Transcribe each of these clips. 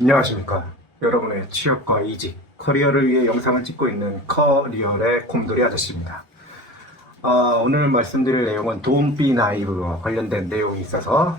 안녕하십니까. 여러분의 취업과 이직, 커리어를 위해 영상을 찍고 있는 커리어의 곰돌이 아저씨입니다. 오늘 말씀드릴 내용은 Don't be naive와 관련된 내용이 있어서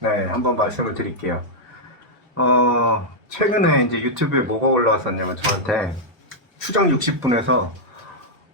한번 말씀을 드릴게요. 최근에 이제 유튜브에 뭐가 올라왔었냐면 저한테 추정 60분에서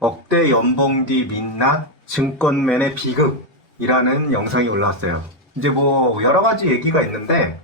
억대 연봉 뒤 민낯 증권맨의 비극이라는 영상이 올라왔어요. 이제 뭐 여러 가지 얘기가 있는데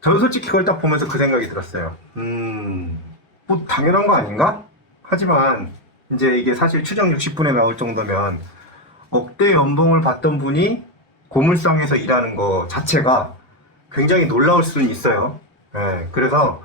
저는 솔직히 그걸 딱 보면서 그 생각이 들었어요. 뭐 당연한 거 아닌가? 하지만 이제 이게 사실 추정 60분에 나올 정도면 억대 연봉을 받던 분이 고물상에서 일하는 거 자체가 굉장히 놀라울 수는 있어요. 그래서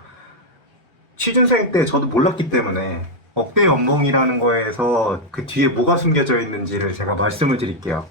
취준생 때 저도 몰랐기 때문에 억대 연봉이라는 거에서 그 뒤에 뭐가 숨겨져 있는지를 제가 말씀을 드릴게요.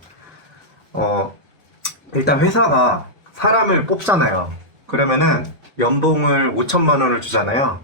일단 회사가 사람을 뽑잖아요. 그러면은 연봉을 5천만 원을 주잖아요.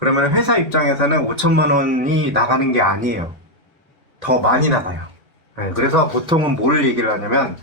그러면 회사 입장에서는 5천만 원이 나가는 게 아니에요. 더 많이 나가요. 그래서 보통은 뭘 얘기를 하냐면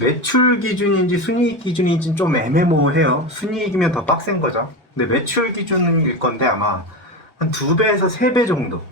매출 기준인지 순이익 기준인지 좀 애매모호해요. 순이익이면 더 빡센 거죠. 근데 매출 기준일 건데 아마 한 2배에서 3배 정도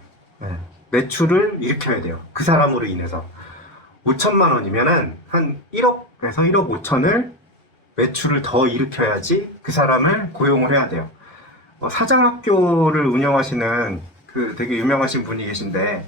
매출을 일으켜야 돼요. 그 사람으로 인해서 5천만 원이면은 한 1억에서 1억 5천을 매출을 더 일으켜야지 그 사람을 고용을 해야 돼요. 사장학교를 운영하시는 그 되게 유명하신 분이 계신데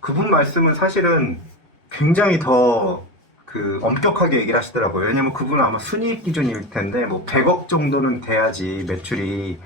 그분 말씀은 사실은 굉장히 더 그 엄격하게 얘기를 하시더라고요. 왜냐면 그분은 아마 순이익 기준일 텐데 뭐 100억 정도는 돼야지 매출이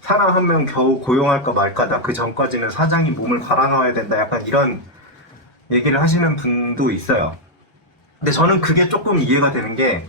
사람 한 명 겨우 고용할까 말까다. 그 전까지는 사장이 몸을 갈아 넣어야 된다. 약간 이런 얘기를 하시는 분도 있어요. 근데 저는 그게 조금 이해가 되는 게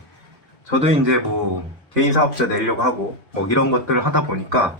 저도 이제 뭐 개인 사업자 내려고 하고 뭐 이런 것들을 하다 보니까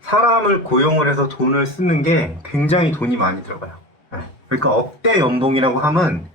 사람을 고용을 해서 돈을 쓰는 게 굉장히 돈이 많이 들어가요. 그러니까 억대 연봉이라고 하면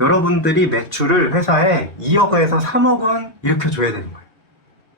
여러분들이 매출을 회사에 2억에서 3억은 일으켜줘야 되는 거예요.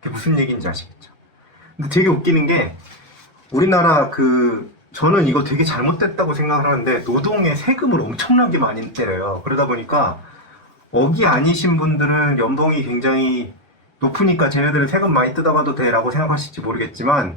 그게 무슨 얘기인지 아시겠죠? 근데 되게 웃기는 게 우리나라 저는 이거 되게 잘못됐다고 생각을 하는데 노동에 세금을 엄청나게 많이 때려요. 그러다 보니까 억이 아니신 분들은 연봉이 굉장히 높으니까 쟤네들은 세금 많이 뜯어가도 돼 라고 생각하실지 모르겠지만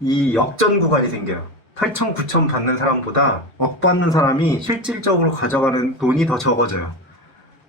이 역전 구간이 생겨요. 8천, 9천 받는 사람보다 억 받는 사람이 실질적으로 가져가는 돈이 더 적어져요.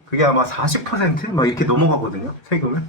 그게 아마 40% 막 이렇게 넘어가거든요, 세금을.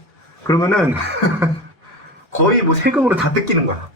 그러면은 거의 뭐 세금으로 다 뜯기는 거야.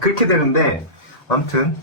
그렇게 되는데 아무튼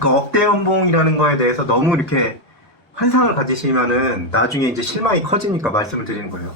그 억대 연봉이라는 거에 대해서 너무 이렇게 환상을 가지시면은 나중에 이제 실망이 커지니까 말씀을 드리는 거예요.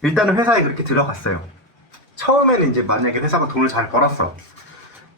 일단은 회사에 그렇게 들어갔어요. 처음에는 이제 만약에 회사가 돈을 잘 벌었어.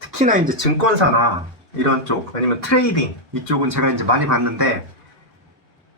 특히나 이제 증권사나 이런 쪽 아니면 트레이딩 이쪽은 제가 이제 많이 봤는데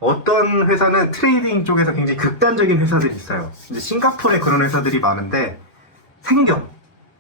어떤 회사는 트레이딩 쪽에서 굉장히 극단적인 회사들이 있어요. 이제 싱가포르에 그런 회사들이 많은데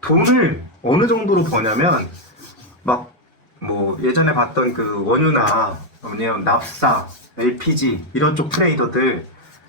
돈을 어느 정도로 버냐면 막 뭐 예전에 봤던 그 원유나 아니면 납사, LPG 이런 쪽 트레이더들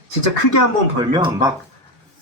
진짜 크게 한번 벌면 막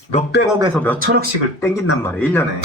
몇백억에서 몇천억씩을 땡긴단 말이에요, 1년에.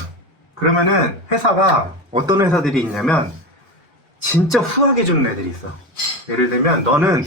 그러면은 회사가 어떤 회사들이 있냐면 진짜 후하게 주는 애들이 있어. 예를 들면 너는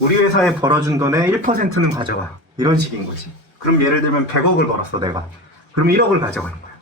우리 회사에 벌어준 돈의 1%는 가져가. 이런 식인 거지. 그럼 예를 들면 100억을 벌었어, 내가. 그럼 1억을 가져가는 거야.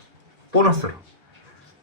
보너스로.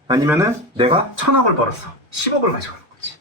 아니면은 내가 1000억을 벌었어. 10억을 가져가는 거지.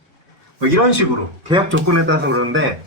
뭐 이런 식으로 계약 조건에 따라서 그러는데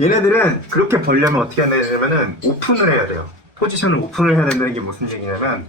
얘네들은 그렇게 벌려면 어떻게 해야 되냐면은 오픈을 해야 돼요. 포지션을 오픈을 해야 된다는 게 무슨 얘기냐면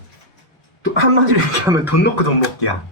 또 한마디로 얘기하면 돈 놓고 돈 먹기야.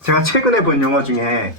제가 최근에 본 영화 중에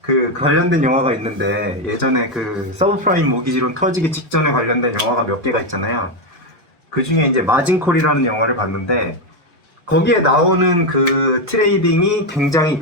그 관련된 영화가 있는데 예전에 그 서브프라임 모기지론 터지기 직전에 관련된 영화가 몇 개가 있잖아요. 그 중에 이제 마진콜이라는 영화를 봤는데 거기에 나오는 그 트레이딩이 굉장히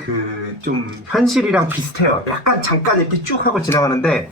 좀 현실이랑 비슷해요. 약간 잠깐 이렇게 쭉 하고 지나가는데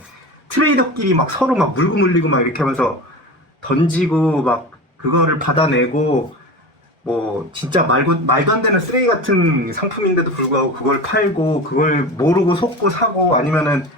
트레이더끼리 막 서로 막 물고 물리고 막 이렇게 하면서 던지고 막 그거를 받아내고 뭐 진짜 말도 안 되는 쓰레기 같은 상품인데도 불구하고 그걸 팔고 그걸 모르고 속고 사고 아니면은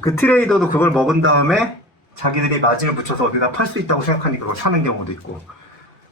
그 트레이더도 그걸 먹은 다음에 자기들이 마진을 붙여서 어디다 팔 수 있다고 생각하니까 그걸 사는 경우도 있고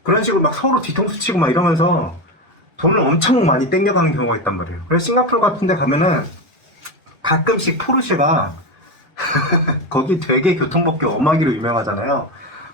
그런 식으로 막 서로 뒤통수 치고 막 이러면서 돈을 엄청 많이 땡겨가는 경우가 있단 말이에요. 그래서 싱가포르 같은 데 가면은 가끔씩 포르쉐가 거기 되게 교통법규 엄하기로 유명하잖아요.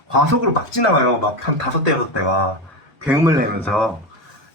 과속으로 막 지나가요. 막 한 5대 6대가. 괴음을 내면서.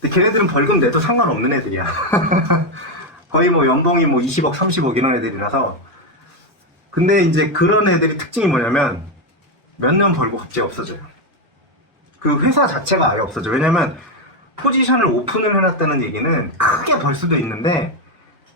근데 걔네들은 벌금 내도 상관없는 애들이야. 거의 뭐 연봉이 뭐 20억, 30억 이런 애들이라서. 근데 이제 그런 애들이 특징이 뭐냐면 몇 년 벌고 갑자기 없어져요. 그 회사 자체가 아예 없어져. 왜냐면 포지션을 오픈을 해놨다는 얘기는 크게 벌 수도 있는데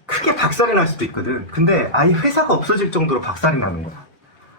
크게 박살이 날 수도 있거든. 근데 아예 회사가 없어질 정도로 박살이 나는 거야.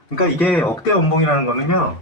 그러니까 이게 억대 연봉이라는 거는요,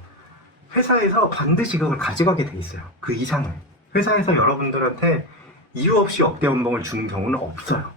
회사에서 반드시 그걸 가져가게 돼 있어요. 그 이상을. 회사에서 여러분들한테 이유 없이 억대 연봉을 주는 경우는 없어요.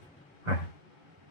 네.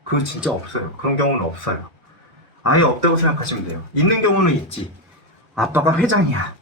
그거 진짜 없어요. 그런 경우는 없어요. 아예 없다고 생각하시면 돼요. 있는 경우는 있지. 아빠가 회장이야.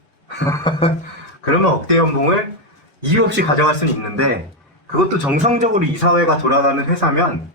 그러면 억대 연봉을 이유 없이 가져갈 수는 있는데, 그것도 정상적으로 이사회가 돌아가는 회사면,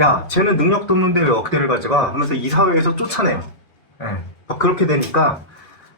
야, 쟤는 능력도 없는데 왜 억대를 가져가? 하면서 이사회에서 쫓아내요. 네. 그렇게 되니까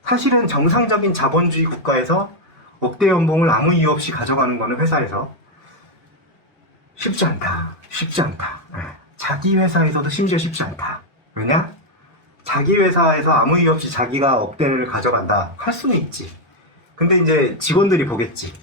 사실은 정상적인 자본주의 국가에서 억대 연봉을 아무 이유 없이 가져가는 거는 회사에서 쉽지 않다. 쉽지 않다. 네. 자기 회사에서도 심지어 쉽지 않다. 왜냐? 자기 회사에서 아무 이유 없이 자기가 억대를 가져간다. 할 수는 있지. 근데 이제 직원들이 보겠지.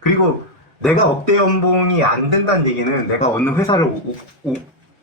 그리고 내가 억대 연봉이 안 된다는 얘기는 내가 어느 회사를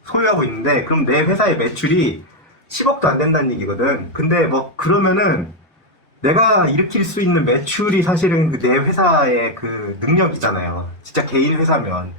소유하고 있는데, 그럼 내 회사의 매출이 10억도 안 된다는 얘기거든. 근데 뭐 그러면은 내가 일으킬 수 있는 매출이 사실은 내 회사의 그 능력이잖아요. 진짜 개인 회사면.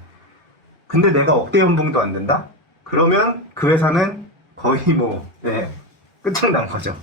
근데 내가 억대 연봉도 안 된다? 그러면 그 회사는 거의 뭐, 네, 끝장난 거죠.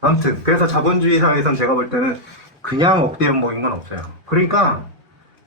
아무튼 그래서 자본주의 사회에선 제가 볼 때는 그냥 억대 연봉인 건 없어요. 그러니까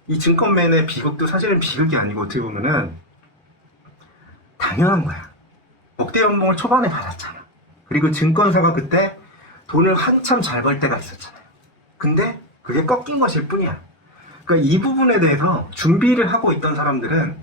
이 증권맨의 비극도 사실은 비극이 아니고 어떻게 보면은 당연한 거야. 억대 연봉을 초반에 받았잖아. 그리고 증권사가 그때 돈을 한참 잘 벌 때가 있었잖아요. 근데 그게 꺾인 것일 뿐이야. 그러니까 이 부분에 대해서 준비를 하고 있던 사람들은,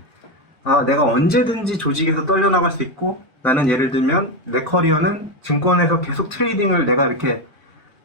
아, 내가 언제든지 조직에서 떨려나갈 수 있고, 나는 예를 들면 내 커리어는 증권에서 계속 트레이딩을, 내가 이렇게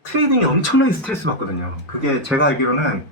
트레이딩이 엄청나게 스트레스 받거든요. 그게 제가 알기로는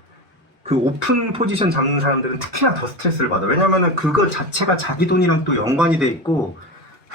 그 오픈 포지션 잡는 사람들은 특히나 더 스트레스를 받아. 왜냐면은 그거 자체가 자기 돈이랑 또 연관이 돼 있고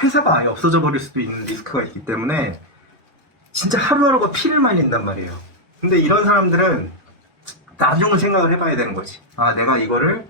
회사가 아예 없어져 버릴 수도 있는 리스크가 있기 때문에 진짜 하루하루가 피를 말린단 말이에요. 근데 이런 사람들은 나중을 생각을 해봐야 되는 거지. 아, 내가 이거를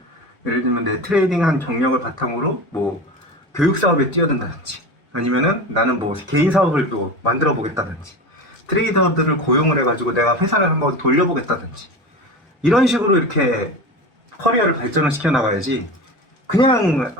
예를 들면 내 트레이딩한 경력을 바탕으로 뭐 교육 사업에 뛰어든다든지, 아니면은 나는 뭐 개인 사업을 또 만들어 보겠다든지, 트레이더들을 고용을 해가지고 내가 회사를 한번 돌려보겠다든지, 이런 식으로 이렇게 커리어를 발전을 시켜 나가야지, 그냥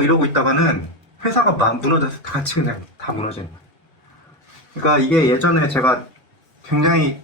이러고 있다가는 회사가 무너져서 같이 그냥 다 무너지는 거예요. 그러니까 이게 예전에 제가 굉장히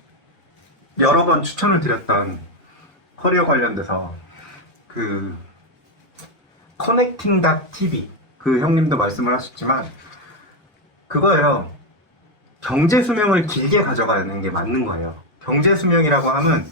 여러 번 추천을 드렸던 커리어 관련돼서 그 커넥팅.tv, 그 형님도 말씀을 하셨지만 그거예요. 경제 수명을 길게 가져가는 게 맞는 거예요. 경제 수명이라고 하면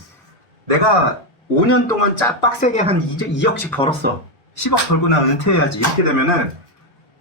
내가 5년 동안 빡세게 한 2억씩 벌었어. 10억 벌고 나 은퇴해야지. 이렇게 되면은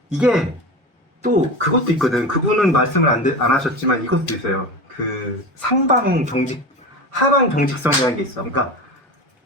이게 또 그것도 있거든. 그분은 말씀을 안 하셨지만 이것도 있어요. 그 상방 경직, 하방 경직성이라는 게 있어. 그러니까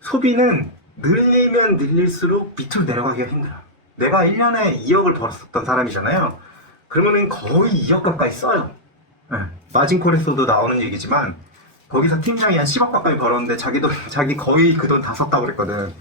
소비는 늘리면 늘릴수록 밑으로 내려가기가 힘들어. 내가 1년에 2억을 벌었었던 사람이잖아요. 그러면은 거의 2억 가까이 써요. 네. 마진콜에서도 나오는 얘기지만 거기서 팀장이 한 10억 가까이 벌었는데 자기 거의 그 돈 다 썼다고 그랬거든.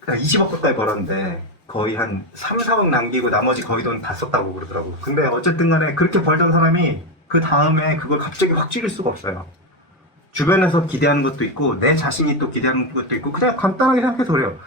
그냥 20억 가까이 벌었는데 거의 한 3, 4억 남기고 나머지 거의 돈 다 썼다고 그러더라고. 근데 어쨌든 간에 그렇게 벌던 사람이 그 다음에 그걸 갑자기 확 줄일 수가 없어요. 주변에서 기대하는 것도 있고 내 자신이 또 기대하는 것도 있고, 그냥 간단하게 생각해서 그래요.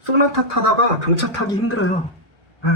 소나타 타다가 경차 타기 힘들어요. 네.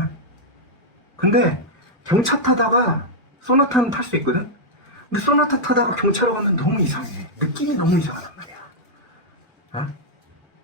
근데 경차 타다가 소나타는 탈 수 있거든? 근데 소나타 타다가 경차로 가면 너무 이상해. 느낌이 너무 이상하단 말이야. 어?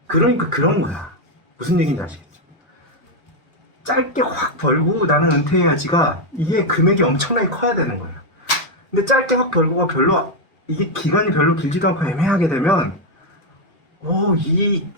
그러니까 그런 거야. 무슨 얘기인지 아시겠죠? 짧게 확 벌고 나는 은퇴해야지가, 이게 금액이 엄청나게 커야 되는 거야. 근데 짧게 확 벌고가 별로, 이게 기간이 별로 길지도 않고 애매하게 되면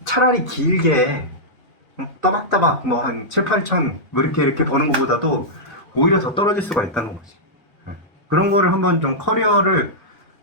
차라리 길게 따박따박 뭐 한 7, 8천 뭐 이렇게 버는 것보다도 오히려 더 떨어질 수가 있다는 거지. 그런 거를 한번 좀 커리어를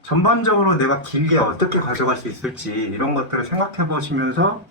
전반적으로 내가 길게 어떻게 가져갈 수 있을지 이런 것들을 생각해 보시면서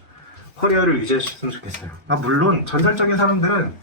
커리어를 유지하셨으면 좋겠어요. 물론 전설적인 사람들은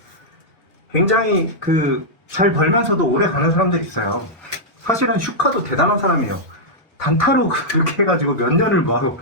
굉장히 잘 벌면서도 오래 가는 사람들이 있어요. 사실은 슈카도 대단한 사람이에요. 단타로 그렇게 해가지고 몇 년을 모아서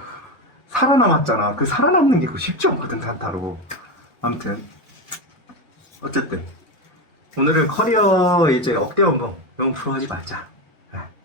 살아남았잖아. 그 살아남는 게 쉽지 않거든, 단타로. 아무튼 어쨌든 오늘은 커리어 이제 억대 연봉 너무 부러워하지 말자.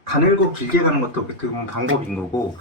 가늘고 길게 가는 것도 어떻게 보면 방법인 거고,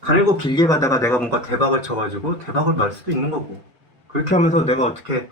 가늘고 길게 가다가 내가 뭔가 대박을 쳐가지고 대박을 날 수도 있는 거고, 그렇게 하면서 내가 어떻게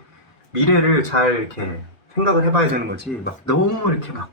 미래를 잘 이렇게 생각을 해봐야 되는 거지. 막 너무 이렇게 막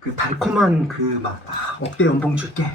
그 달콤한 그 막 억대 연봉 줄게,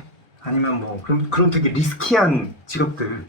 아니면 뭐 그런 되게 리스키한 직업들,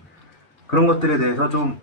그런 것들에 대해서 좀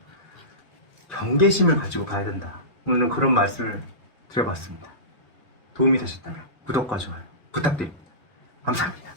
경계심을 가지고 봐야 된다. 오늘은 그런 말씀을 드려봤습니다. 도움이 되셨다면 구독과 좋아요 부탁드립니다. 감사합니다.